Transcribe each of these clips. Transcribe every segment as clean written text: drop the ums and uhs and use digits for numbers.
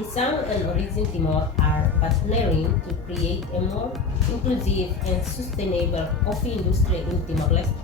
Isang and Orijem Timor are partnering to create a more inclusive and sustainable coffee industry in Timor-Leste.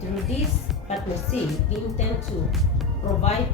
Through this partnership, we intend to provide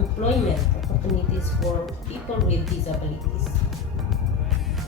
employment opportunities for people with disabilities,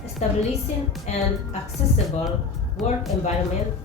establishing an accessible work environment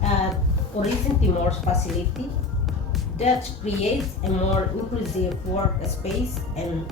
at Orijem Timor's facility that creates a more inclusive workspace and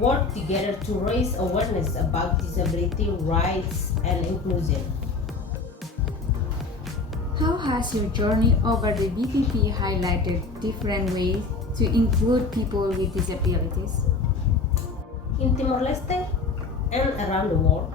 work together to raise awareness about disability rights and inclusion. How has your journey over the BPP highlighted different ways to include people with disabilities? In Timor-Leste and around the world,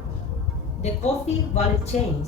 the coffee value chain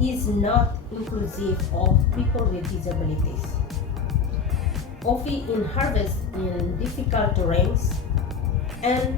is not inclusive of people with disabilities. Coffee is harvested in difficult terrains and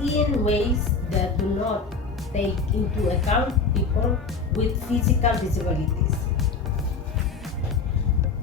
in ways that do not take into account people with physical disabilities.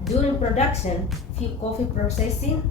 During production, few coffee processing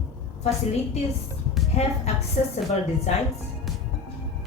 facilities have accessible designs.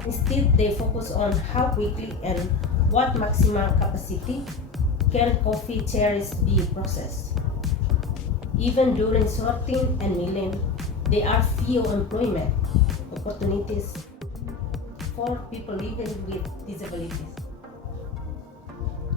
Instead, they focus on how quickly and what maximum capacity can coffee cherries be processed. Even during sorting and milling, there are few employment opportunities for people living with disabilities.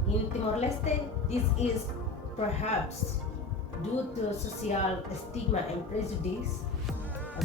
In Timor-Leste, this is perhaps due to social stigma and prejudice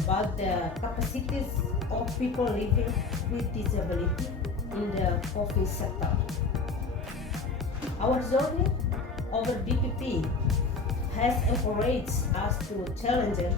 about the capacities of people living with disability in the coffee sector. Our journey over BPP has encouraged us to challenge the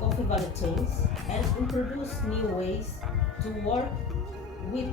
coffee value chains and introduce new ways to work with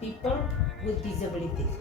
people with disabilities.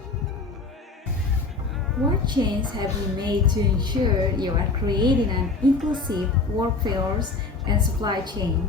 What changes have you made to ensure you are creating an inclusive workforce and supply chain?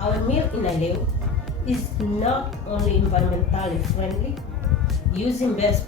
Our mill in Aleu is not only environmentally friendly, using best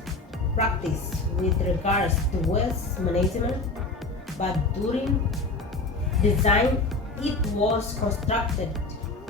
practice with regards to waste management, but during design, it was constructed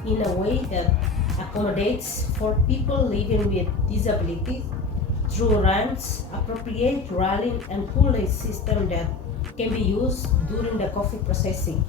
in a way that accommodates for people living with disabilities through ramps, appropriate railing and pulley system that can be used during the coffee processing.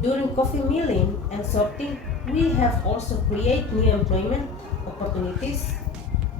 During coffee milling and sorting, we have also created new employment opportunities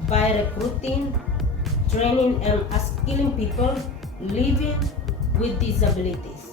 by recruiting, training and upskilling people living with disabilities.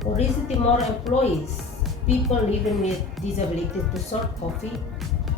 Orijem Timor employs people living with disabilities to sort coffee,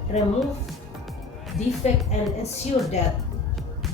remove defects and ensure that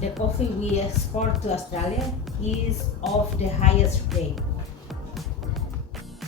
the coffee we export to Australia is of the highest grade.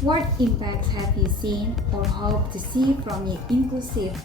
What impacts have you seen or hope to see from your inclusive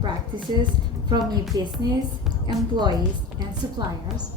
practices from your business, employees, and suppliers?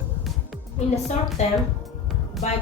In the short term, by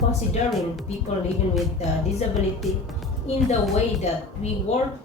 considering people living with disability in the way that we work,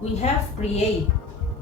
we have created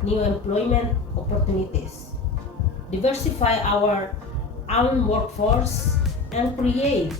new employment opportunities, diversify our own workforce, and create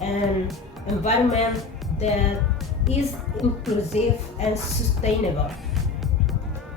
an environment that is inclusive and sustainable.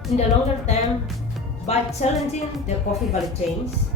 In the longer term, by challenging the coffee value chains,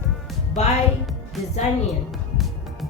by designing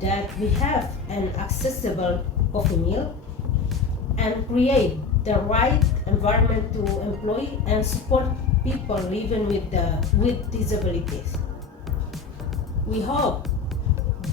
that we have an accessible coffee mill, and create the right environment to employ and support people living with disabilities. We hope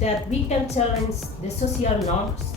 that we can challenge the social norms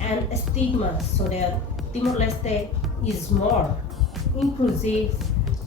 and stigma so that Timor-Leste is more inclusive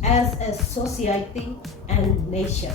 as a society and nation.